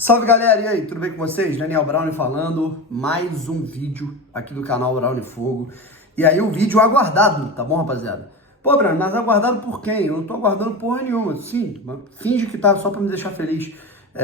Salve galera, e aí, tudo bem com vocês? Daniel Brownie falando, mais um vídeo aqui do canal Brownie Fogo. E aí o vídeo aguardado, tá bom, rapaziada? Pô, Brownie, mas aguardado por quem? Eu não tô aguardando porra nenhuma, sim, mas finge que tá só pra me deixar feliz.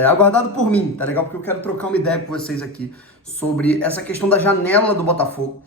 Aguardado por mim, tá legal? Porque eu quero trocar uma ideia com vocês aqui sobre essa questão da janela do Botafogo,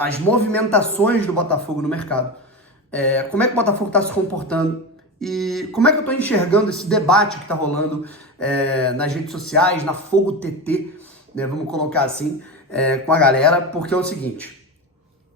as movimentações do Botafogo no mercado, como é que o Botafogo tá se comportando, e como é que eu tô enxergando esse debate que tá rolando nas redes sociais, na Fogo TT, né, vamos colocar assim, com a galera, porque é o seguinte,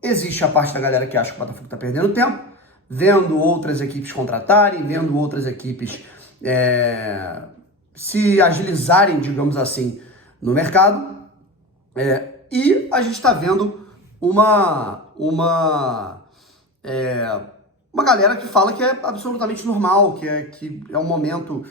existe a parte da galera que acha que o Botafogo tá perdendo tempo, vendo outras equipes contratarem, vendo outras equipes se agilizarem, digamos assim, no mercado, e a gente está vendo uma galera que fala que é absolutamente normal, que é um momento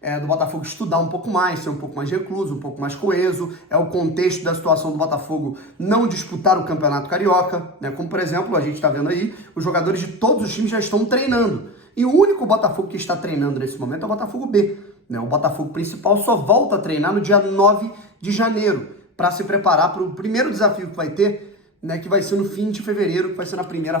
do Botafogo estudar um pouco mais, ser um pouco mais recluso, um pouco mais coeso, é o contexto da situação do Botafogo não disputar o Campeonato Carioca, né? Como, por exemplo, a gente está vendo aí, os jogadores de todos os times já estão treinando, e o único Botafogo que está treinando nesse momento é o Botafogo B, né? O Botafogo principal só volta a treinar no dia 9 de janeiro, para se preparar para o primeiro desafio que vai ter, né, que vai ser no fim de fevereiro, que vai ser na primeira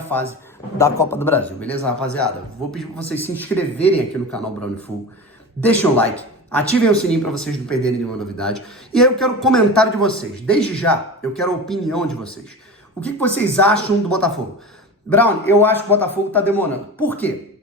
fase da Copa do Brasil, beleza, rapaziada? Vou pedir para vocês se inscreverem aqui no canal Brownie Fogo, deixem o like, ativem o sininho para vocês não perderem nenhuma novidade, e aí eu quero o comentário de vocês, desde já, eu quero a opinião de vocês. O que vocês acham do Botafogo? Brown, eu acho que o Botafogo tá demorando. Por quê?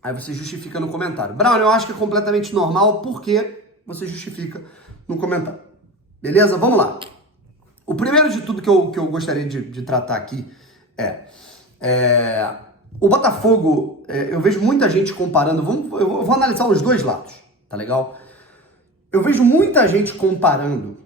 Aí você justifica no comentário. Brown, eu acho que é completamente normal, por quê? Você justifica no comentário. Beleza? Vamos lá. O primeiro de tudo que eu gostaria de tratar aqui o Botafogo, eu vejo muita gente comparando, eu vou analisar os dois lados, tá legal? Eu vejo muita gente comparando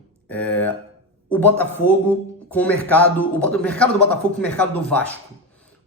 o Botafogo com o mercado do Botafogo com o mercado do Vasco,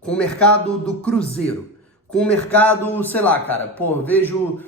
com o mercado do Cruzeiro, com o mercado, sei lá, cara, pô, vejo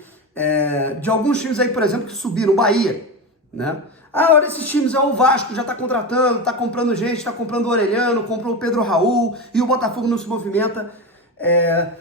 de alguns times aí, por exemplo, que subiram, o Bahia, né? Ah, olha esses times, o Vasco já tá contratando, tá comprando gente, tá comprando o Orelhano, comprou o Pedro Raul, e o Botafogo não se movimenta. É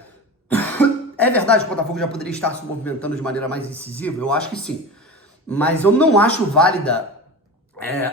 verdade que o Botafogo já poderia estar se movimentando de maneira mais incisiva? Eu acho que sim. Mas eu não acho válida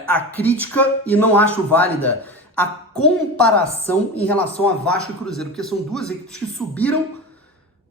a crítica e não acho válida a comparação em relação a Vasco e Cruzeiro, porque são duas equipes que subiram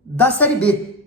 da Série B.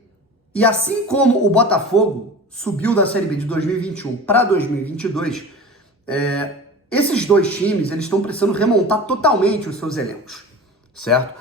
E assim como o Botafogo subiu da Série B de 2021 para 2022, esses dois times eles estão precisando remontar totalmente os seus elencos, certo?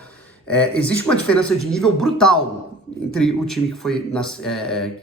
Existe uma diferença de nível brutal entre o time que foi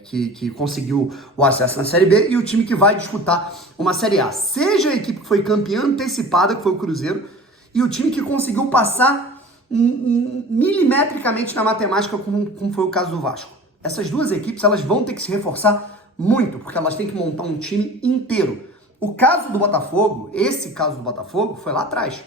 que conseguiu o acesso na Série B e o time que vai disputar uma Série A. Seja a equipe que foi campeã antecipada, que foi o Cruzeiro, e o time que conseguiu passar milimetricamente na matemática, como foi o caso do Vasco. Essas duas equipes elas vão ter que se reforçar muito, porque elas têm que montar um time inteiro. O caso do Botafogo, esse caso do Botafogo, foi lá atrás,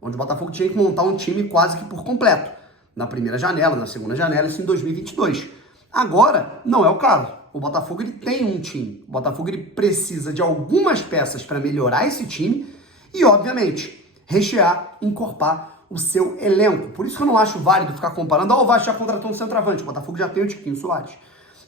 onde o Botafogo tinha que montar um time quase que por completo. Na primeira janela, na segunda janela, isso em 2022. Agora, não é o caso. O Botafogo ele tem um time. O Botafogo ele precisa de algumas peças para melhorar esse time e, obviamente, rechear, encorpar o seu elenco. Por isso que eu não acho válido ficar comparando. O Vasco já contratou um centroavante, o Botafogo já tem o Tiquinho Soares.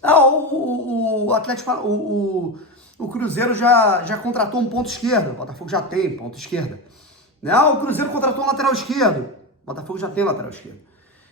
O Atlético, o Cruzeiro já contratou um ponto esquerdo, o Botafogo já tem ponto esquerda. O Cruzeiro contratou um lateral esquerdo, o Botafogo já tem lateral esquerdo.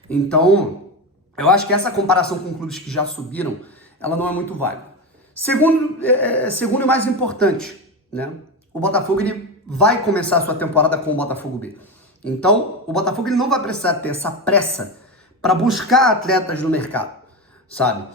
Então, eu acho que essa comparação com clubes que já subiram, ela não é muito válida. Segundo e mais importante, né? O Botafogo ele vai começar a sua temporada com o Botafogo B. Então, o Botafogo ele não vai precisar ter essa pressa para buscar atletas no mercado, sabe?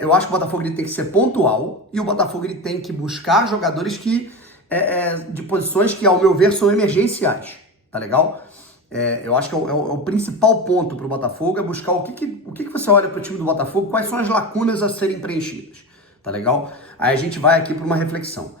Eu acho que o Botafogo ele tem que ser pontual e o Botafogo ele tem que buscar jogadores que de posições que, ao meu ver, são emergenciais, tá legal? Eu acho que é o principal ponto para o Botafogo, é buscar o que você olha para o time do Botafogo, quais são as lacunas a serem preenchidas, tá legal? Aí a gente vai aqui para uma reflexão.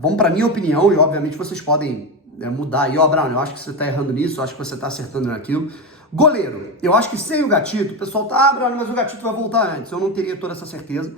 Vamos para a minha opinião e, obviamente, vocês podem mudar aí. Brown, eu acho que você está errando nisso, eu acho que você está acertando naquilo. Goleiro, eu acho que sem o Gatito, o pessoal tá, Bruno, mas o Gatito vai voltar antes. Eu não teria toda essa certeza.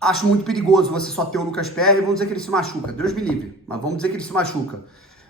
Acho muito perigoso você só ter o Lucas Perry e vamos dizer que ele se machuca. Deus me livre, mas vamos dizer que ele se machuca.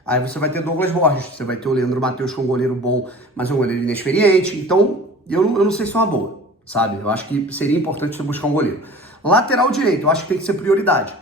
Aí você vai ter Douglas Borges, você vai ter o Leandro Matheus, que é um goleiro bom, mas é um goleiro inexperiente. Então, eu não sei se é uma boa, sabe? Eu acho que seria importante você buscar um goleiro. Lateral direito, eu acho que tem que ser prioridade.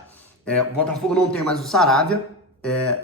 O Botafogo não tem mais o Saravia.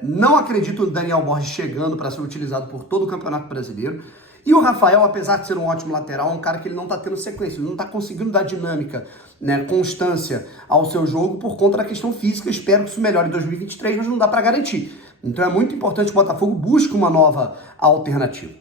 Não acredito no Daniel Borges chegando para ser utilizado por todo o Campeonato Brasileiro. E o Rafael, apesar de ser um ótimo lateral, é um cara que ele não está tendo sequência, ele não está conseguindo dar dinâmica, né, constância ao seu jogo por conta da questão física. Espero que isso melhore em 2023, mas não dá para garantir. Então é muito importante que o Botafogo busque uma nova alternativa,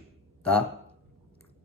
tá?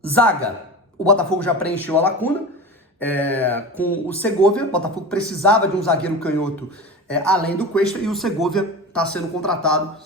Zaga, o Botafogo já preencheu a lacuna com o Segovia. O Botafogo precisava de um zagueiro canhoto além do Cuesta, e o Segovia está sendo contratado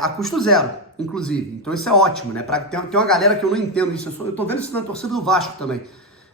a custo zero, inclusive. Então isso é ótimo, né? Tem uma galera que eu não entendo isso. Eu tô vendo isso na torcida do Vasco também.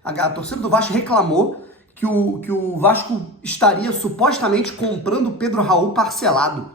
A torcida do Vasco reclamou que o Vasco estaria supostamente comprando o Pedro Raul parcelado.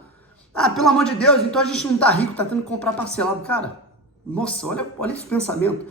Ah, pelo amor de Deus, então a gente não tá rico, tá tendo que comprar parcelado. Cara, nossa, olha esse pensamento.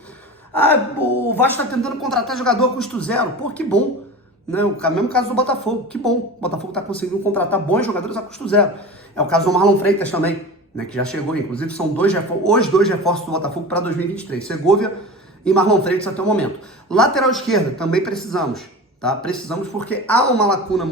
Ah, o Vasco tá tentando contratar jogador a custo zero. Pô, que bom. Né? O mesmo caso do Botafogo, que bom. O Botafogo tá conseguindo contratar bons jogadores a custo zero. É o caso do Marlon Freitas também, né, que já chegou, inclusive são os dois reforços do Botafogo para 2023, Segovia e Marlon Freitas até o momento. Lateral esquerda, também precisamos, tá? Precisamos porque há uma lacuna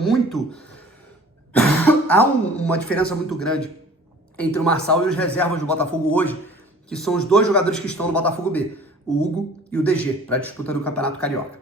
há uma diferença muito grande entre o Marçal e os reservas do Botafogo hoje, que são os dois jogadores que estão no Botafogo B, o Hugo e o DG, para a disputa do Campeonato Carioca.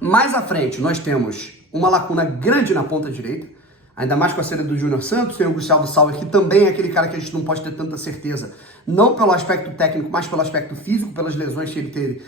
Mais à frente, nós temos uma lacuna grande na ponta direita, ainda mais com a saída do Júnior Santos. Tem o Gustavo Sauer, que também é aquele cara que a gente não pode ter tanta certeza, não pelo aspecto técnico, mas pelo aspecto físico, pelas lesões que ele teve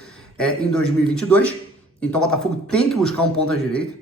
em 2022. Então o Botafogo tem que buscar um ponta direita.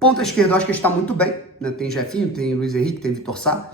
Ponta esquerda eu acho que está muito bem, né? Tem Jefinho, tem Luiz Henrique, tem Vitor Sá.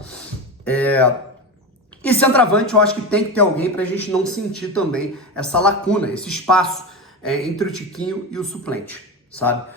E centroavante eu acho que tem que ter alguém para a gente não sentir também essa lacuna, esse espaço entre o Tiquinho e o suplente, sabe?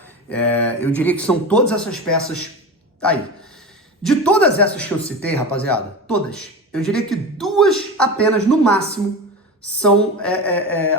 Eu diria que são todas essas peças aí. De todas essas que eu citei, rapaziada, todas, eu diria que duas apenas, no máximo, são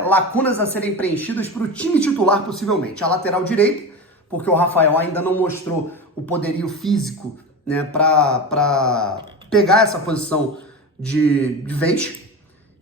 lacunas a serem preenchidas para o time titular, possivelmente. A lateral direita, porque o Rafael ainda não mostrou o poderio físico, né, para pegar essa posição de vez,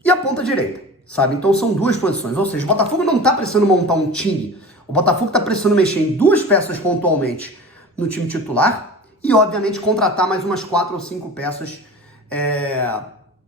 e a ponta direita, sabe? Então são duas posições, ou seja, o Botafogo não está precisando montar um time, o Botafogo está precisando mexer em duas peças pontualmente no time titular e, obviamente, contratar mais umas 4 ou 5 peças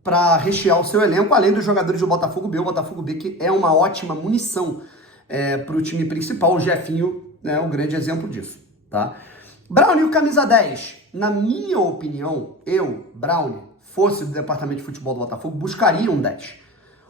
para rechear o seu elenco, além dos jogadores do Botafogo B. O Botafogo B, que é uma ótima munição para o time principal. O Jefinho é um grande exemplo disso, tá? Brownie, o camisa 10. Na minha opinião, Brownie, fosse do departamento de futebol do Botafogo, buscaria um 10.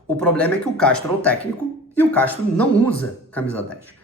O problema é que o Castro é o técnico e o Castro não usa camisa 10.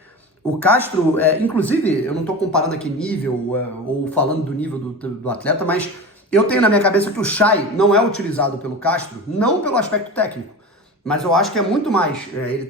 O Castro, inclusive, eu não estou comparando aqui nível ou falando do nível do atleta, mas eu tenho na minha cabeça que o Chay não é utilizado pelo Castro, não pelo aspecto técnico, mas eu acho que é muito mais. Ele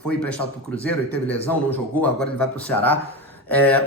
foi emprestado para o Cruzeiro, ele teve lesão, não jogou, agora ele vai para o Ceará.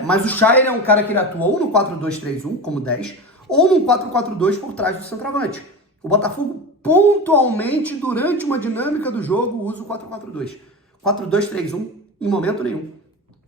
Mas o Chay é um cara que ele atua ou no 4-2-3-1, como 10, ou no 4-4-2 por trás do centroavante. O Botafogo, pontualmente, durante uma dinâmica do jogo, usa o 4-4-2. 4-2-3-1, em momento nenhum.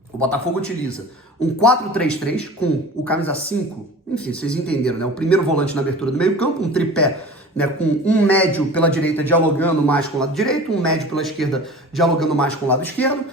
O Botafogo utiliza um 4-3-3 com o camisa 5, enfim, vocês entenderam, né? O primeiro volante na abertura do meio campo, um tripé, né, com um médio pela direita dialogando mais com o lado direito, um médio pela esquerda dialogando mais com o lado esquerdo,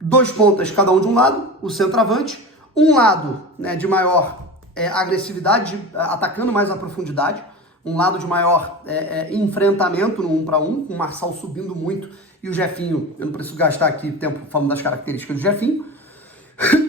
2 pontas cada um de um lado, o centroavante, um lado, né, de maior agressividade, atacando mais a profundidade, um lado de maior enfrentamento no 1 para 1, com o Marçal subindo muito e o Jefinho, eu não preciso gastar aqui tempo falando das características do Jefinho,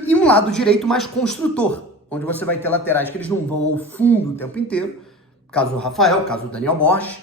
e um lado direito mais construtor, onde você vai ter laterais que eles não vão ao fundo o tempo inteiro, caso do Rafael, caso do Daniel Borges,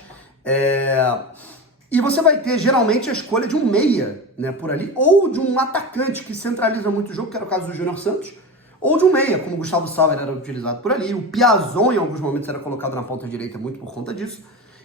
e você vai ter geralmente a escolha de um meia, né, por ali, ou de um atacante que centraliza muito o jogo, que era o caso do Júnior Santos, ou de um meia, como o Gustavo Sauer era utilizado por ali, o Piazon em alguns momentos era colocado na ponta direita muito por conta disso.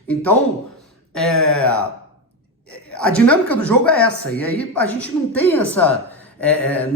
Então, a dinâmica do jogo é essa, e aí a gente não tem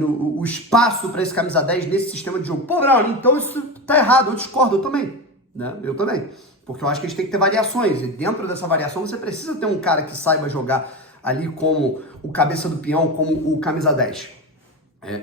o espaço para esse camisa 10 nesse sistema de jogo. Pô, Brown, então isso tá errado, eu discordo, eu também, né? Eu também, porque eu acho que a gente tem que ter variações, e dentro dessa variação você precisa ter um cara que saiba jogar ali como o cabeça do peão, como o camisa 10.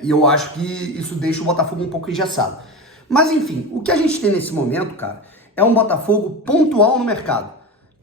E eu acho que isso deixa o Botafogo um pouco engessado. Mas enfim, o que a gente tem nesse momento, cara, é um Botafogo pontual no mercado.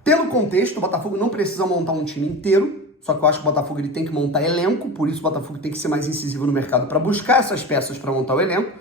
Pelo contexto, o Botafogo não precisa montar um time inteiro, só que eu acho que o Botafogo ele tem que montar elenco, por isso o Botafogo tem que ser mais incisivo no mercado para buscar essas peças para montar o elenco.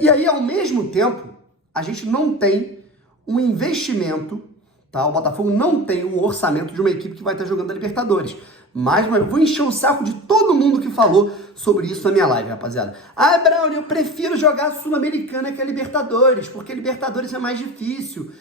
E aí, ao mesmo tempo, a gente não tem um investimento, tá? O Botafogo não tem o orçamento de uma equipe que vai estar jogando a Libertadores. Mas eu vou encher o saco de todo mundo que falou sobre isso na minha live, rapaziada. Ah, Brown, eu prefiro jogar a Sul-Americana que a Libertadores, porque a Libertadores é mais difícil.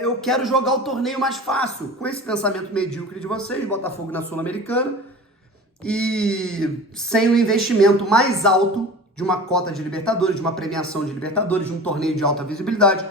Eu quero jogar o torneio mais fácil. Com esse pensamento medíocre de vocês, Botafogo na Sul-Americana, e sem o investimento mais alto de uma cota de Libertadores, de uma premiação de Libertadores, de um torneio de alta visibilidade,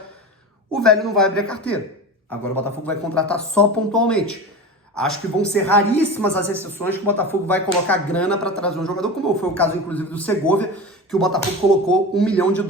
o velho não vai abrir a carteira. Agora o Botafogo vai contratar só pontualmente. Acho que vão ser raríssimas as exceções que o Botafogo vai colocar grana para trazer um jogador, como foi o caso, inclusive, do Segovia, que o Botafogo colocou $1 milhão de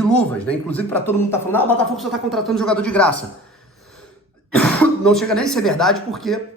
luvas, né? Inclusive, para todo mundo tá falando, o Botafogo só tá contratando jogador de graça. Não chega nem a ser verdade, porque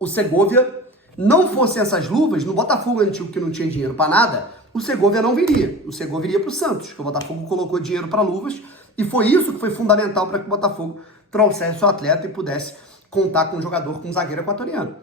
o Segovia, não fossem essas luvas, no Botafogo antigo, que não tinha dinheiro para nada, o Segovia não viria. O Segovia iria para o Santos, que o Botafogo colocou dinheiro para luvas, e foi isso que foi fundamental para que o Botafogo trouxesse o atleta e pudesse contar com um jogador, com um zagueiro equatoriano,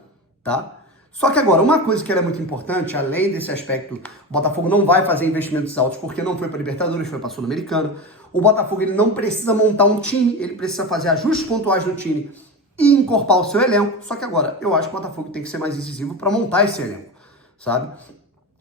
tá? Só que agora, uma coisa que era muito importante, além desse aspecto, o Botafogo não vai fazer investimentos altos porque não foi para Libertadores, foi para Sul-Americana. O Botafogo ele não precisa montar um time, ele precisa fazer ajustes pontuais no time e encorpar o seu elenco. Só que agora, eu acho que o Botafogo tem que ser mais incisivo para montar esse elenco, sabe?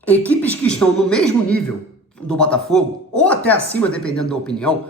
Equipes que estão no mesmo nível do Botafogo, ou até acima, dependendo da opinião,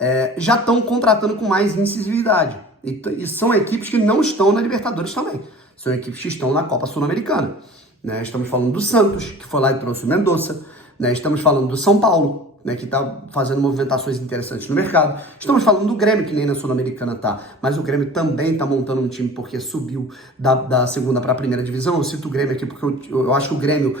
já estão contratando com mais incisividade. E são equipes que não estão na Libertadores também. São equipes que estão na Copa Sul-Americana. Né? Estamos falando do Santos, que foi lá e trouxe o Mendonça. Né? Estamos falando do São Paulo, né? Que está fazendo movimentações interessantes no mercado. Estamos falando do Grêmio, que nem na Sul-Americana tá. Mas o Grêmio também está montando um time porque subiu da segunda para a primeira divisão. Eu cito o Grêmio aqui porque eu acho que o Grêmio,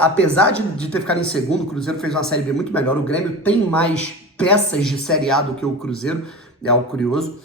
apesar de ter ficado em segundo, o Cruzeiro fez uma Série B muito melhor. O Grêmio tem mais peças de Série A do que o Cruzeiro. É algo curioso.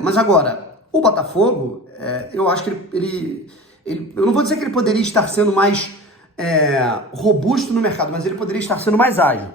Mas agora, o Botafogo, eu acho que eu não vou dizer que ele poderia estar sendo mais robusto no mercado, mas ele poderia estar sendo mais ágil,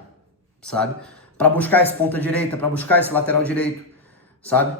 sabe? Para buscar esse ponta direita, para buscar esse lateral direito, sabe?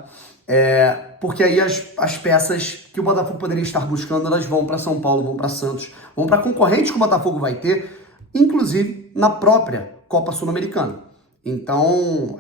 Porque aí as peças que o Botafogo poderia estar buscando, elas vão para São Paulo, vão para Santos, vão para concorrentes que o Botafogo vai ter, inclusive na própria Copa Sul-Americana. Então,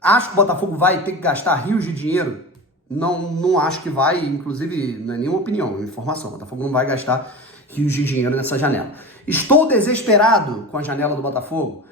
acho que o Botafogo vai ter que gastar rios de dinheiro? Não acho que vai, inclusive não é nenhuma opinião, é uma informação. O Botafogo não vai gastar rios de dinheiro nessa janela. Estou desesperado com a janela do Botafogo?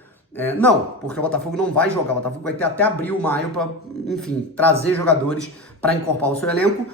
Não, porque o Botafogo não vai jogar. O Botafogo vai ter até abril, maio para, enfim, trazer jogadores para incorporar o seu elenco,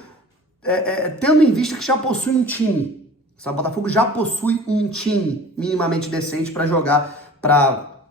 tendo em vista que já possui um time. O Botafogo já possui um time minimamente decente para jogar, para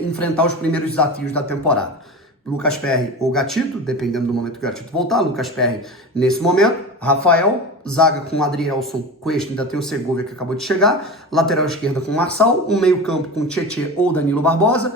enfrentar os primeiros desafios da temporada. Lucas Perry ou Gatito, dependendo do momento que o Gatito voltar. Lucas Perry nesse momento. Rafael, zaga com Adrielson, Cuesta, ainda tem o Segovia que acabou de chegar. Lateral esquerda com Marçal. Um meio campo com Tietê ou Danilo Barbosa.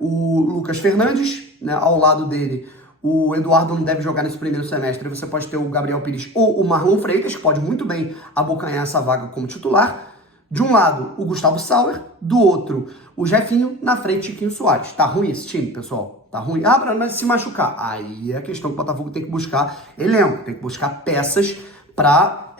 O Lucas Fernandes, né, ao lado dele. O Eduardo não deve jogar nesse primeiro semestre. Você pode ter o Gabriel Pires ou o Marlon Freitas, que pode muito bem abocanhar essa vaga como titular. De um lado, o Gustavo Sauer. Do outro, o Jefinho. Na frente, Chiquinho Soares. Tá ruim esse time, pessoal? Tá ruim? Mas se machucar. Aí é a questão que o Botafogo tem que buscar elenco, tem que buscar peças para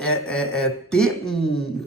ter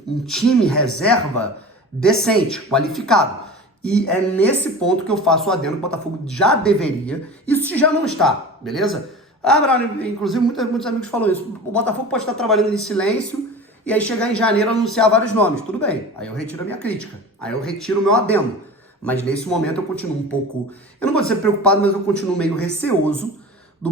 um time reserva decente, qualificado. E é nesse ponto que eu faço o adendo que o Botafogo já deveria, isso já não está, beleza? Bruno, inclusive muitos amigos falam isso, o Botafogo pode estar trabalhando em silêncio e aí chegar em janeiro anunciar vários nomes, tudo bem, aí eu retiro a minha crítica, aí eu retiro o meu adendo. Mas nesse momento eu continuo um pouco, eu não vou dizer preocupado, mas eu continuo meio receoso do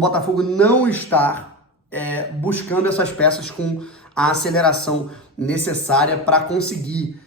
Botafogo não estar buscando essas peças com a aceleração necessária para conseguir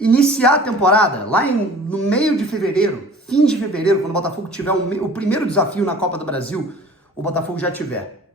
iniciar a temporada lá no meio de fevereiro, fim de fevereiro, quando o Botafogo tiver o primeiro desafio na Copa do Brasil, o Botafogo já tiver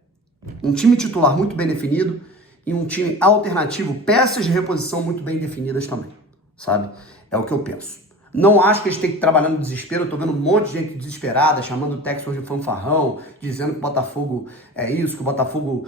um time titular muito bem definido e um time alternativo, peças de reposição muito bem definidas também, sabe? É o que eu penso. Não acho que eles têm que trabalhar no desespero. Eu tô vendo um monte de gente desesperada, chamando o Texas de fanfarrão, dizendo que o Botafogo é isso, que o Botafogo,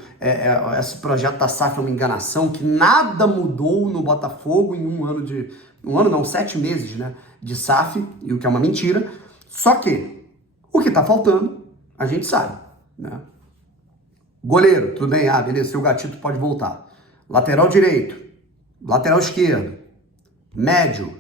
esse projeto da SAF é uma enganação, que nada mudou no Botafogo em 7 meses, né, de SAF, e o que é uma mentira. Só que o que tá faltando, a gente sabe, né? Goleiro, tudo bem? Ah, beleza, seu Gatito pode voltar. Lateral direito, lateral esquerdo, médio,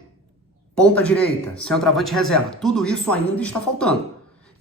ponta direita, centroavante reserva. Tudo isso ainda está faltando.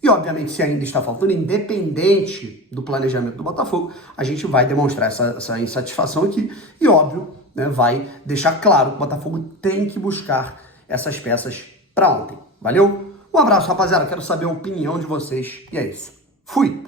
E, obviamente, se ainda está faltando, independente do planejamento do Botafogo, a gente vai demonstrar essa insatisfação aqui e, óbvio, né, vai deixar claro que o Botafogo tem que buscar essas peças para ontem. Valeu? Um abraço, rapaziada. Quero saber a opinião de vocês. E é isso. Fui!